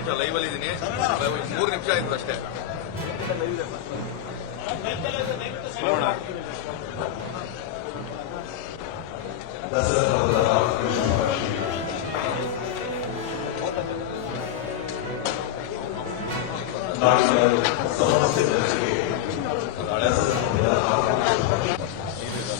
ನಿಮಿಷ ಲೈವಲ್ಲಿ ಇದ್ದೀನಿ. 3 ನಿಮಿಷ ಆಯ್ತು ಅಷ್ಟೇ.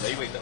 ಲೈವ್ ಐತೆ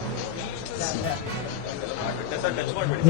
ಟಚ್ ಮಾಡಬೇಡಿ.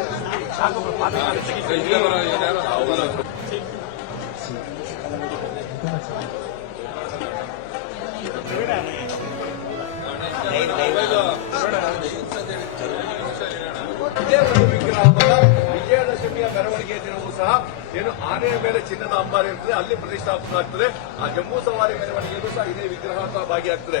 ವಿಜಯದಶಮಿಯ ಮೆರವಣಿಗೆ ದಿನವೂ ಸಹ ಏನು ಆನೆಯ ಮೇಲೆ ಚಿನ್ನದ ಅಂಬಾರಿ ಇರ್ತದೆ, ಅಲ್ಲಿ ಪ್ರತಿಷ್ಠಾಪನಾಗ್ತದೆ. ಆ ಜಂಬೂ ಸವಾರಿ ಮೆರವಣಿಗೆಯಲ್ಲೂ ಸಹ ಇದೇ ವಿಗ್ರಹ ಭಾಗಿಯಾಗ್ತದೆ.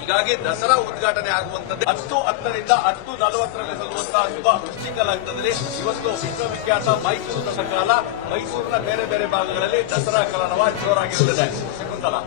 ಹೀಗಾಗಿ ದಸರಾ ಉದ್ಘಾಟನೆ ಆಗುವಂತದ್ದು 10:10ರಿಂದ 10:40ರಲ್ಲಿ ಸಲ್ಲುವಂತಹ ಶುಭ ವೃಶ್ಚಿಕಲಾಗ್ತದೆ. ಇವತ್ತು ವಿಶ್ವವಿಖ್ಯಾತ ಮೈಸೂರು ದಸರಾ ಕಾಲ, ಮೈಸೂರಿನ ಬೇರೆ ಬೇರೆ ಭಾಗಗಳಲ್ಲಿ ದಸರಾ ಕಲರವ ಜೋರಾಗಿರುತ್ತದೆ. ಶಕುಂತಲಾ.